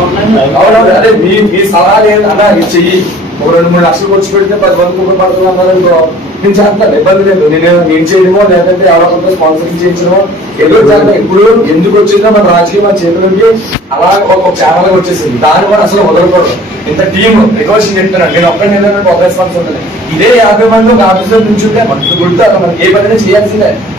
అవునవును. అదే మీ సలహా లేదు అన్న, ఇది చెయ్యి, ఒక 2-3 లక్షలు ఖర్చు పెడితే 10 మంది ఉపయోగపడుతుంది అన్నారు. నేను చేస్తాను, ఇబ్బంది లేదు. నేను చేయడమో లేదంటే ఎవరో కొంత స్పాన్సరింగ్ చేయించడమో ఏదో చేస్తాను. ఇప్పుడు ఎందుకు వచ్చిందో మన రాజకీయం మన చేతులకి అలా ఒక ఛానల్ వచ్చేసింది. దాన్ని కూడా అసలు వదలకూడదు. ఇంత టీమ్ రికవెషన్ చెప్తున్నాను, నేను ఒక్కడి నిన్న ఒక రెస్పాన్స్ ఉంటుంది. ఇదే 50 మంది ఒక ఆఫీసర్ నుంచుంటే మనకు గుర్తు మనకి ఏ పని చేయాల్సిందే.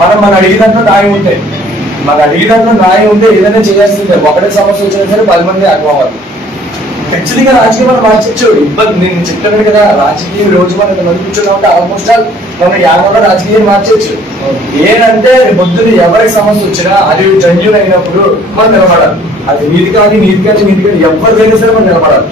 మనం అడిగినట్లు న్యాయం ఉంటాయి, మనకు అడిగినట్లు న్యాయం ఉంటే ఏదైనా చేయాల్సిందే. ఒకటే సమస్య వచ్చినా సరే 10 మంది అవ్వాలి. ఖచ్చితంగా రాజకీయం మనం మార్చచ్చు. ఇబ్బంది నేను చెప్తాను కదా, రాజకీయం రోజు మనం మంది కూర్చున్నామంటే ఆల్మోస్ట్ ఆల్ మనం 50 రాజకీయం మార్చచ్చు. ఏంటంటే పొద్దున్న ఎవరికి సమస్య వచ్చినా అది జన్యున్ అయినప్పుడు మనం నిలబడాలి. అది నీది కానీ ఎవరికైనా సరే మనం నిలబడాలి.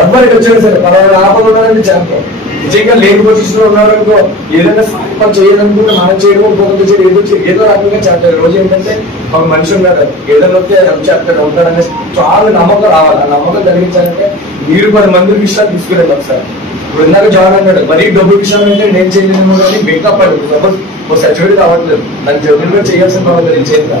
ఎవరికి వచ్చినా సరే పలానా ఆపద ఉన్నారని చేస్తాం. నిజంగా లేని పొజిషన్ లో ఉన్నారనుకో, ఏదైనా సాయం చేయాలనుకుంటే మనం చేయడం ఇంకొకటి చేయడం ఏదో రకంగా చేస్తారు. రోజు ఏంటంటే ఒక మనిషి ఉన్నాడు, ఏదైనా వస్తే చేస్తాడు ఉంటాడనే చాలా నమ్మకం రావాలి. ఆ నమ్మకం కలిగించాలంటే మీరు 10 మంది విషయాలు తీసుకురండి ఒకసారి. ఇప్పుడు ఇందాక జాయిన్ అన్నాడు, మరీ డబ్బు విషయాలు అంటే నేను చేయలేను కానీ మేకప్ పడి సపోజ్ ఒక సర్టిఫికేట్ రావట్లేదు, నాకు జడ్జిగా చేయాల్సిన పర్వాలేదు, నేను చేయను.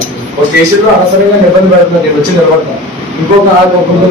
ఒక స్టేషన్ లో అనవసరంగా ఇబ్బంది పెడుతున్నాను, నేను వచ్చి నిలబడతాను. ఇంకొక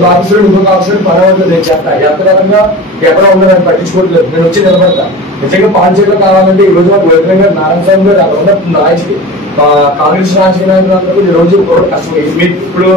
ఆఫీసర్ పర్వాలేదు, నేను చేస్తా. ఎంతకాలంగా ఎక్కడ ఉందని పట్టించుకోవట్లేదు, నేను వచ్చి నిలబడతా. నిజంగా పాంచేట్లో కావాలంటే ఈ రోజు మాకు వైద్యం గారు నారాయణ స్వామి గారు అక్కడ ఉన్న రాజకీయ కాంగ్రెస్ రాజకీయ నాయకులందరూ ఈ రోజు కష్టం. ఇప్పుడు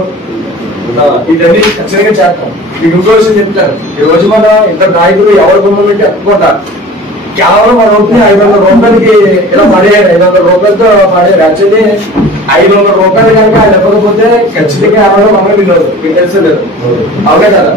ఇదన్నీ ఖచ్చితంగా చేస్తాం. మీకు ఇంకో విషయం చెప్తాను, ఈ రోజు మన ఇంత నాయకులు ఎవరి బొమ్మలు పెట్టి ఎత్తుకుంటారు. కేవలం మన రూపాయి 500 రూపాయలకి ఇలా పడేయాలి, 500 రూపాయలతో పడేయాలి. యాక్చువల్లీ 500 రూపాయలు కనుక ఆయన ఇవ్వకపోతే ఖచ్చితంగా ఎవరో మనం వినోదు, మీకు తెలుసలేదు. అవునే కదా,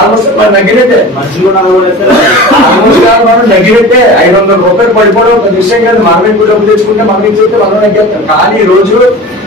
ఆల్మోస్ట్ మనం నగ్గినట్టే, ఆల్మోస్ట్ మనం నగ్గినట్టే. 500 రూపాయలు పడిపోవడం ఒక విషయం కాదు. మనం ఎక్కువ డబ్బు తెచ్చుకుంటే మనం ఏం చెప్తే మనం నగ్గేస్తాం. కానీ ఈ రోజు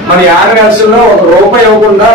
మన 50 రాష్ట్రంలో ₹1 ఇవ్వకుండా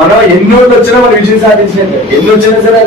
మనం ఎన్ని ఓట్లు వచ్చినా మనం విజయం సాధించినట్టే. ఎన్ని వచ్చినా సరే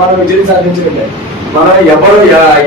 మనం విజయం సాధించినట్టే. మనం ఎవరు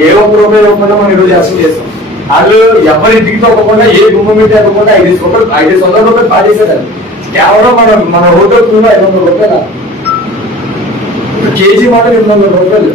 ఏ ₹1 ఇవ్వకుండా మనం ఈరోజు అసలు చేస్తాం. వాళ్ళు ఎవరింటికి తప్పకుండా ఏ గుమ్మ మీద ఇవ్వకుండా 500 రూపాయలు పాడేసేదాన్ని. కేవలం మన ఓటు 500 రూపాయలు, కేజీ మాట 800 రూపాయలు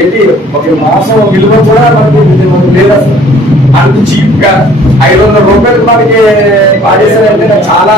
ఏంటి ఒక మాసం విలువ కూడా మనకి లేదు అసలు. అంత చీప్ గా 500 రూపాయలు మనకి పాడేశారంటే నాకు చాలా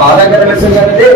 బాధాకరమైన విషయం. కాబట్టి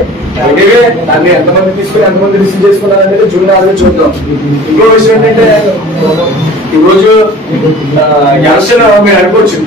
ఎనివే దాన్ని ఎంతమంది తీసుకుని ఎంతమంది రిసీవ్ చేసుకున్నారనేది జూన్ 6 చూద్దాం. ఇంకో విషయం ఏంటంటే ఈరోజు ఎలక్షన్ మీరు అనుకోవచ్చు,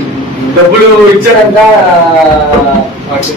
డబ్బులు ఇచ్చారంట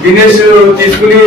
దినేష్ తీసుకుని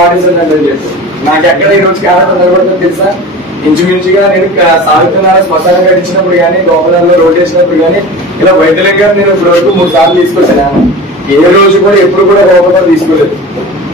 వాడేశారంటే చెప్పి నాకు ఎక్కడ ఈరోజు క్యారెక్టర్ నిలబడుతుందో తెలుసా? ఇంచుమించుగా నేను సాగుతున్న శ్మశానం కట్టించినప్పుడు కానీ, గోపాలలో రోడ్ వేసినప్పుడు కానీ, ఇలా వైద్యులంగా నేను ఇప్పుడు వరకు 3 సార్లు తీసుకొచ్చాను. ఏ రోజు కూడా ఎప్పుడు కూడా రూపాయలు తీసుకోలేదు.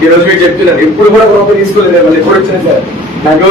ఈ రోజు మీకు చెప్తున్నాను, ఎప్పుడు కూడా రూపాయలు తీసుకోలేదు. మళ్ళీ ఎప్పుడు వచ్చినా సరే నాకు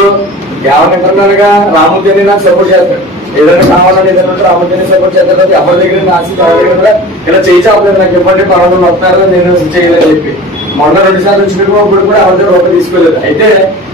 ఏమనుకుంటున్నారుగా రామూర్తిని నాకు సపోర్ట్ చేస్తాడు. ఏదైనా కావాలని ఏదైనా రామూర్తిని సపోర్ట్ చేస్తారు. ఎవరి దగ్గర నాసి ఎవరి దగ్గర కూడా ఇలా చేయి చాపలేదు. నాకు ఇవ్వండి పర్వాలేదు వస్తున్నారు, నేను చేయలేదని చెప్పి మొన్న 2 సార్లు వచ్చినప్పుడు కూడా ఎవరి దగ్గర రూపాయలు తీసుకోలేదు. అయితే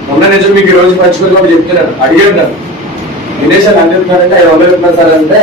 మొన్న నిజం మీకు ఈ రోజు పంచుకోవాలి చెప్తున్నాను. అడిగాడు నన్ను, దినేష్ అని అంటున్నారంటే 500 ఇస్తున్నారు సార్ అంటే,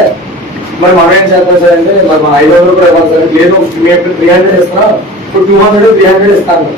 మరి మనం ఏం చేస్తాం సార్ అంటే, మరి మన 500 కూడా ఇవ్వాలి సార్. లేదు, మేము 300 ఇస్తున్నాం, ఇప్పుడు 200 300 ఇస్తాను.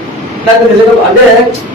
నాకు నిజంగా అంటే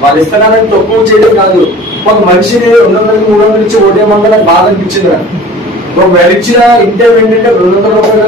వాళ్ళు ఇస్తున్నారని తక్కువ చేయడం కాదు. ఒక మనిషిని 200 300 ఇచ్చి ఓటేయమంటే నాకు బాధ అనిపించింది. ఒకవేళ ఇచ్చిన ఇంటే ఏంటంటే 200 రూపాయలు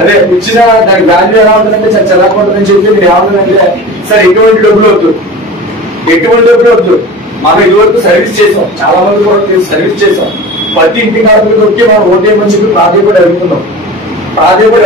అదే ఇచ్చిన దానికి వాల్యూ ఎలా ఉంటుందంటే చాలా చెల్లాగా ఉంటుందని చెప్పి నేను ఏమంటుందంటే, సార్ ఎటువంటి డబ్బులు వద్దు, మనం ఇదివరకు సర్వీస్ చేసాం, చాలా మంది కూడా సర్వీస్ చేసాం. ప్రతి ఇంటి కార్మికులు వచ్చి మనం ఓటేయమని చెప్పి ప్రాధాన్యపడి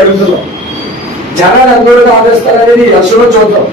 అడుగుతున్నాం. జనాలు అందరూ ఆలోచిస్తారనేది అసలు చూద్దాం.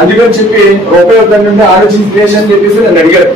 అందుకని చెప్పి రూపాయి వద్దంటే ఆలోచించి అని చెప్పేసి నన్ను అడిగాడు.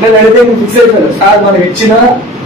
నేను అడిగితే ఫిక్స్ అయిపోయాను, సార్ మనం ఇచ్చిన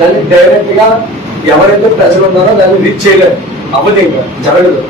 దాన్ని డైరెక్ట్ గా ఎవరైతే ప్రజలు ఉన్నారో దాన్ని రీచ్ చేయలేదు, అవ్వదు, ఇంకా జరగదు.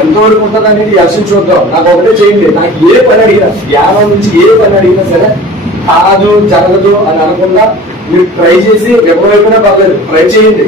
ఎంతవరకు ఉంటుంది అనేది అసలు చూద్దాం. నాకు ఒకటే చేయండి, నాకు ఏ పని అడిగినా, యానం నుంచి ఏ పని అడిగినా సరే కాదు జరగదు అని అనకుండా మీరు ట్రై చేసి ఎవరైనా పర్లేదు ట్రై చేయండి.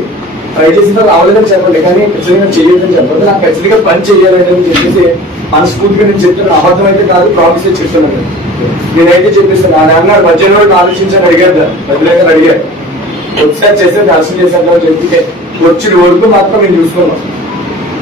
ట్రై చేసిన తర్వాత అవలేదని చెప్పండి, కానీ ఖచ్చితంగా చేయలేదని చెప్పండి. నాకు ఖచ్చితంగా పని చేయాలని చెప్పేసి మనస్ఫూర్తిగా నేను చెప్తున్నాను. అబద్ధం అయితే కాదు, ప్రామిస్ అయితే చెప్తున్నాను. నేనైతే చెప్పిస్తాను. నా నాన్న మధ్యలో ఆలోచించాను, అడిగారు మధ్యలో అడిగారు, ఒకసారి చేస్తే దర్శనం చేశాను అని చెప్పి వచ్చిన వరకు మాత్రం నేను చూసుకున్నాను.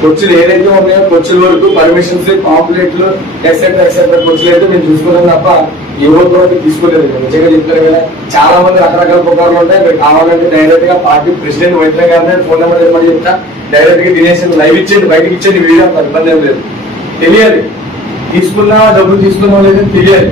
ఖర్చులు ఏదైతే ఉన్నాయో ఖర్చుల వరకు పర్మిషన్స్, పాంప్లెట్లు ఎక్సెట్రా ఖర్చులు అయితే నేను చూసుకున్నాను తప్ప ఏ వరకు తీసుకోలేదు. నిజంగా చెప్తాను కదా, చాలా మంది రకరకాల పుకార్లు ఉంటాయి. మీరు కావాలంటే డైరెక్ట్ గా పార్టీ ప్రెసిడెంట్ వైద్య గారిని ఫోన్ నెంబర్ ఏమని చెప్తా, డైరెక్ట్ గా దినేష్ లైవ్ ఇచ్చేయండి, బయటకి ఇచ్చేయండి, వీడియో ఇబ్బంది ఏం లేదు. తెలియాలి, తీసుకున్నా డబ్బులు తీసుకున్నా లేదని తెలియాలి.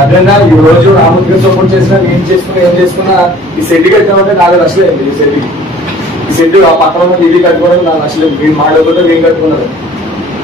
అదేనా ఈ రోజు రామకృష్ణ సపోర్ట్ చేసినా నేను చేసుకున్నా ఏం చేసుకున్నా ఈ సెట్ కట్టామంటే 4 లక్షలు అయింది. ఈ సెట్ ఆ పక్కన ఇల్లు కట్టుకోవడం 4 లక్షలు మీరు మాట్లాడుకుంటే మేము కట్టుకున్నారు.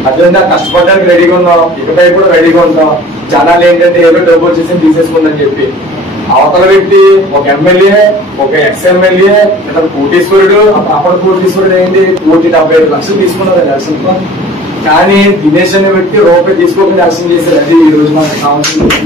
అదేనా కష్టపడడానికి రెడీగా ఉన్నాం, ఇకపై కూడా రెడీగా ఉంటాం. జనాలు ఏంటంటే ఏదో డబ్బు వచ్చేసి తీసేసుకుందని చెప్పి అవతల వ్యక్తి ఒక ఎమ్మెల్యే, ఒక ఎక్స్-ఎమ్మెల్యే, కోటీశ్వరుడు, అప్పుడు కోటీశ్వరుడు ఏంటి 1,75 లక్షలు తీసుకున్నారు ఎలక్షన్. కానీ దినేష్ అనే వ్యక్తి రూపాయి తీసుకోకుండా ఎలక్షన్ చేశారు. అది ఈ రోజు మనకు కావాల్సింది.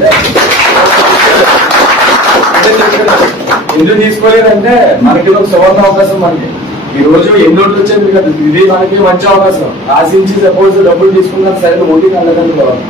ఎందుకు తీసుకోలేదంటే మనకి ఒక సువర్ణ అవకాశం. మనకి ఈ రోజు ఎన్ని ఓట్లు వచ్చేది కదా, ఇది మనకి మంచి అవకాశం. ఆశించి సపోజ్ డబ్బులు తీసుకున్నాను సరే ఓటింగ్ అందగలుగుతాం,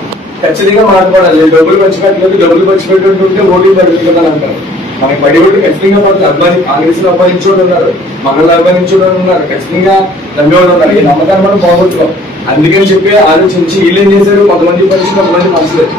ఖచ్చితంగా మాట్లాడాలి. డబ్బులు ఖర్చు పెట్టలేదు, డబ్బులు ఖర్చు పెట్టుకుంటే ఓటింగ్ పెరుగుతుందని అంటారు. మనకి బడి ఓటు ఖచ్చితంగా పడుతుంది. అభిమాని కాంగ్రెస్ లో అభిమానించేవాడు ఉన్నారు, మనల్ని అభిమానించేవాడు ఉన్నారు, ఖచ్చితంగా నమ్మేవాడు ఉన్నారు. ఈ నమ్మకాన్ని మనం బాగుంటున్నాం. అందుకని చెప్పి ఆలోచించి వీళ్ళు ఏం చేశారు, కొంతమంది పంచి కొంతమంది పంచలేదు,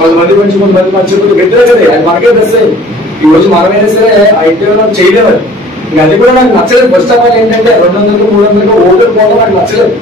కొంతమంది పంచి కొంతమంది పంచకపోతే వ్యతిరేకతే అది మనకే డ్రెస్ అయ్యింది. ఈ రోజు మనమైనా సరే అయితే చేయలేము. ఇంకా అది కూడా నాకు నచ్చలేదు. ఫస్ట్ ఆఫ్ ఆల్ ఏంటంటే 200 300 ఓట్లు పోవడం నాకు నచ్చలేదు.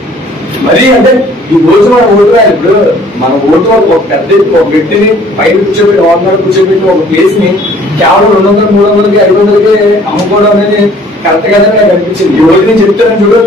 మరి అంటే ఈ రోజు మన ఓటు రాదు. ఇప్పుడు మన ఓటు ఒక పెద్ద ఒక వ్యక్తిని బయట కూర్చోబెట్టి ఆన్లైన్ కూర్చోబెట్టి ఒక ప్లేస్ ని కేవలం 200 300కి 500కి అమ్ముకోవడం అనేది కరెక్ట్ కదా నాకు అనిపించింది. ఈ రోజు నేను చెప్తాను చూడు,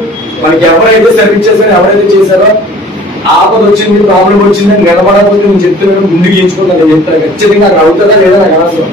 మనకి ఎవరైతే సర్వీస్ చేశారో ఎవరైతే చేశారో ఆపద వచ్చింది, ప్రాబ్లం వచ్చింది నిలబడకపోతే నేను చెప్తున్నాను, ముందుకు ఎంచుకుంటాను. నేను చెప్తాను ఖచ్చితంగా నాకు అవుతుందా లేదా నాకు అనవసరం.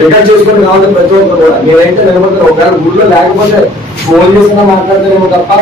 రికార్డ్ చేసుకుంటే కావాలి ప్రతి ఒక్కరు కూడా. నేనైతే నిలబడతాను. ఒకవేళ ఊళ్ళో లేకపోతే ఫోన్ చేసినా మాట్లాడతానేమో తప్ప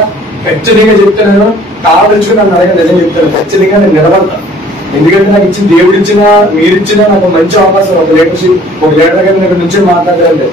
ఖచ్చితంగా చెప్తాను. కావాల్చుకుని నన్ను అడగ నిజం చెప్తాను. ఖచ్చితంగా నేను నిలబడతాను. ఎందుకంటే నాకు ఇచ్చిన దేవుడు ఇచ్చినా మీరిచ్చినా నాకు మంచి అవకాశం. ఒక లీడర్షిప్, ఒక లీడర్ గారి దగ్గర నుంచి మాట్లాడాలంటే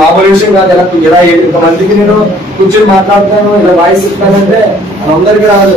మామూలు విషయం కాదు. ఇలా ఇంతమందికి నేను కూర్చొని మాట్లాడతాను, ఇలా వాయిస్ ఇస్తానంటే అందరికీ రాదు.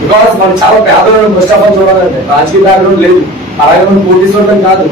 బికాస్ మనం చాలా పేదలను ఫస్ట్ ఆఫ్ ఆల్ చూడాలంటే రాజకీయ బ్యాక్గ్రౌండ్ లేదు, అలాగే మనం పోటీ చూడటం కాదు.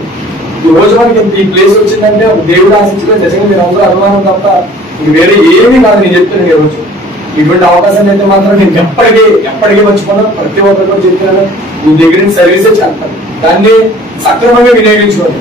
ఈ రోజు మనకి ఈ ప్లేస్ వచ్చిందంటే ఒక దేవుడు ఆశించడం నిజంగా మీరు అందరూ అనుమానం తప్ప ఇంక వేరే ఏమీ కాదు. నేను చెప్తాను ఈ రోజు ఇటువంటి అవకాశాన్ని అయితే మాత్రం నేను ఎప్పటికీ మర్చిపోను. ప్రతి ఒక్కరు కూడా చెప్తున్నాను, మీ దగ్గర నుంచి సర్వీసే చేస్తాను. దాన్ని సక్రమంగా వినియోగించుకోండి.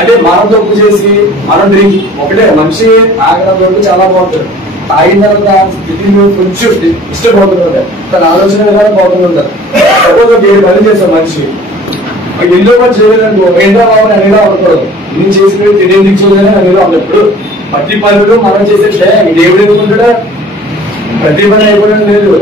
అంటే మనం తప్పు చేసి మనం తిరిగి ఒకటే మనిషి తాగడం వరకు చాలా బాగుంటుంది. తాగిన తర్వాత స్థితిని కొంచెం ఇష్టపడుతుంది, తన ఆలోచన విధానం బాగుంటుంది. సపోజ్ ఒక 7 పనులు చేస్తాం మనిషి, ఎన్నో పని చేయలేదనుకో ఏంటో బాబు అనేలా అనుకోవడం. నేను చేసిన తినేందుకు చేయలేదని అనేలా అన్నప్పుడు ప్రతి పనులు మనం చేసేట్లే దేవుడు ఎందుకుంటాడా, ప్రతి పని అయిపోవడం లేదు.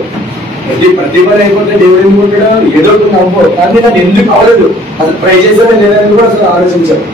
ప్రతి పని అయిపోతే దేవుడు ఎందుకుంటాడా, ఏదో ఒకటి నమ్మో. కానీ నాకు ఎందుకు కాలేదు అసలు ట్రై చేసేదే లేదని కూడా అసలు ఆలోచించాను.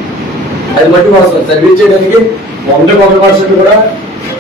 అది మట్టి అవసరం. సర్వీస్ చేయడానికి 100% కూడా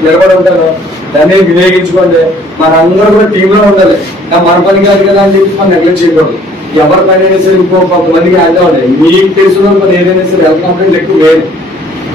నిలబడి ఉంటాను. దాన్ని వినియోగించుకోండి. మన అందరూ కూడా టీంలో ఉండాలి. మన పని కాదు కదా అని చెప్పి మనం నెగ్లెక్ట్ చేయకూడదు. ఎవరి పని అయినా సరే ఇంకో కొంతమందికి హ్యాండ్ అవ్వండి. మీకు తెలిసిన పని ఏదైనా సరే హెల్త్ కంప్లైంట్లు ఎక్కువ వేరు,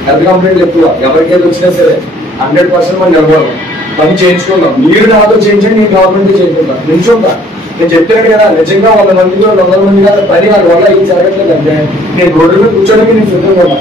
హెల్త్ కంప్లైంట్లు ఎక్కువ. ఎవరికైతే వచ్చినా సరే 100% మనం నిలబడదాం, పని చేయించుకుందాం. మీరు నాతో చేయించండి, నేను గవర్నమెంట్ చేయించుకుంటాం, నిల్చుంటా. నేను చెప్తాను కదా, నిజంగా 100 మందికి 200 మంది కాదు పని వాళ్ళ వల్ల ఏం జరగట్లేదు అంటే నేను రోడ్డు మీద కూర్చోడానికి నేను సిద్ధంగా ఉన్నా.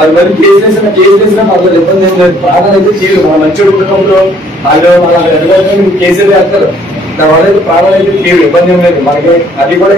10 మంది కేసు వేసినా పర్లేదు, ఇబ్బంది ఏం లేదు. ప్రాణాలు అయితే తీరు. మన మంచి కుటుంబంలో వాళ్ళు మన ఎదుగుతుంది కేసులు వేస్తారు, దానివల్ల అయితే ప్రాణాలు అయితే తీరు, ఇబ్బంది ఏం లేదు మనకి. అది కూడా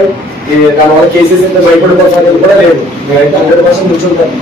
దానివల్ల కేసెస్ అయితే భయపడిపోతారు కూడా లేదు. నేనైతే 100% కూర్చుంటాను.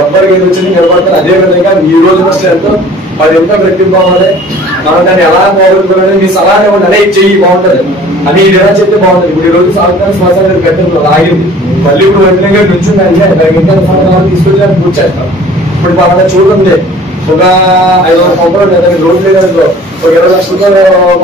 ఎవరికి ఏది వచ్చింది నిలబడతాను. అదే విధంగా ఈ రోజు ఎంతో 10 ఎంతో రెట్టింపు అవ్వాలి. మనం దాన్ని ఎలా పోగొట్టుకోవాలి, మీ సలహా ఇవ్వండి. అదే చెయ్యి బాగుంటది అని ఇది ఎలా చెప్తే బాగుంటుంది. ఇప్పుడు ఈ రోజు సాయంత్రం శ్మశానం పెట్టింది ఆగింది, మళ్ళీ ఇప్పుడు వెంటనే నుంచుందంటే దానికి ఇంకా తీసుకొచ్చి పూర్తి చేస్తాం. ఇప్పుడు పలానా చూడండి, ఒక 500 సంవత్సరాలు లేదా రోడ్డు లేదనుకో, ఒక 20 లక్షలతో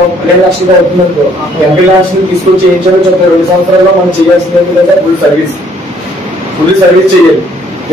15 లక్షలతో అవుతుందనుకో, 80 లక్షలు తీసుకొచ్చి చేయించడం చెప్పారు. 2 సంవత్సరాల్లో మనం చేయాల్సింది లేదా ఫుల్ సర్వీస్ చేయాలి.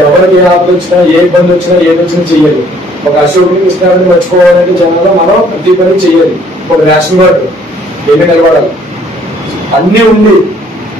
ఎవరికి ఏ ఆపద వచ్చినా, ఏ ఇబ్బంది వచ్చినా, ఏది వచ్చినా చెయ్యాలి. ఒక అశోకుని కృష్ణాన్ని మర్చిపోవాలంటే జనాల్లో మనం ప్రతి పని చెయ్యాలి. ఒక రేషన్ కార్డు ఏమి నిలబడాలి, అన్ని ఉంది.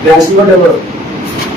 రేషన్ కార్డు ఎవరు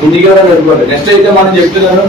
ఇంటికి నిలబడాలి. నెక్స్ట్ అయితే మనం చెప్తున్నాను,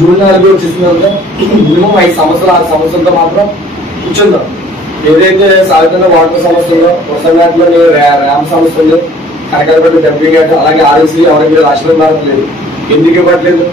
జూన్ 4 వచ్చేసిందంటే మినిమం 5 సంవత్సరాలు 6 సంవత్సరాలతో మాత్రం కూర్చుందాం. ఏదైతే సాగుతున్న వాటర్ సమస్య ఉందో, వర్షంలో ర్యామ్ సమస్య ఉంది, కనకాలపల్లి డంపింగ్ అంటే, అలాగే ఆర్ఎస్సీ ఎవరికి రాష్ట్రం రావట్లేదు. ఎందుకు ఇవ్వట్లేదు?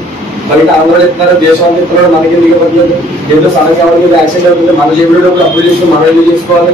బయట ఆంధ్రాలో ఇస్తున్నారు, దేశంలో ఇస్తున్నారు, మనకి ఎందుకు ఇవ్వట్లేదు? ఏదో సడన్గా ఎవరికి యాక్సిడెంట్ అవుతుంది, మన జేబులో అప్లై చేసుకుని మనం ఎందుకు చేసుకోవాలి?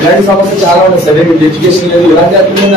ఇలాంటి సమస్యలు చాలా ఉన్నాయి. సరైన ఎడ్యుకేషన్ లేదు. ఇలాంటి అట్ల మీద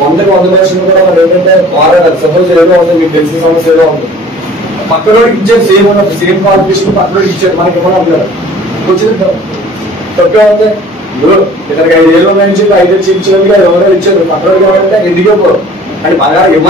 100% కూడా మనం ఏంటంటే వాడాలి. సపోజ్ ఏదో ఉంటుంది, మీకు తెలిసిన సమస్య ఏదో ఉంటుంది, పక్కనోడికి ఇచ్చారు, సేమ్ క్వాలిఫికేషన్ పక్కనోడికి ఇచ్చారు, మనకి ఇవ్వడం వచ్చింది తప్పే ఉంది. ఇతనికి 5 ఏళ్ళు ఉన్నాయని చెప్పి 5 ఏళ్ళు ఇచ్చినందుకు 500 ఇచ్చారు, పక్కనోడికి ఇవ్వాలంటే ఎందుకు ఇవ్వరు? అంటే బంగారం ఇవ్వాలి.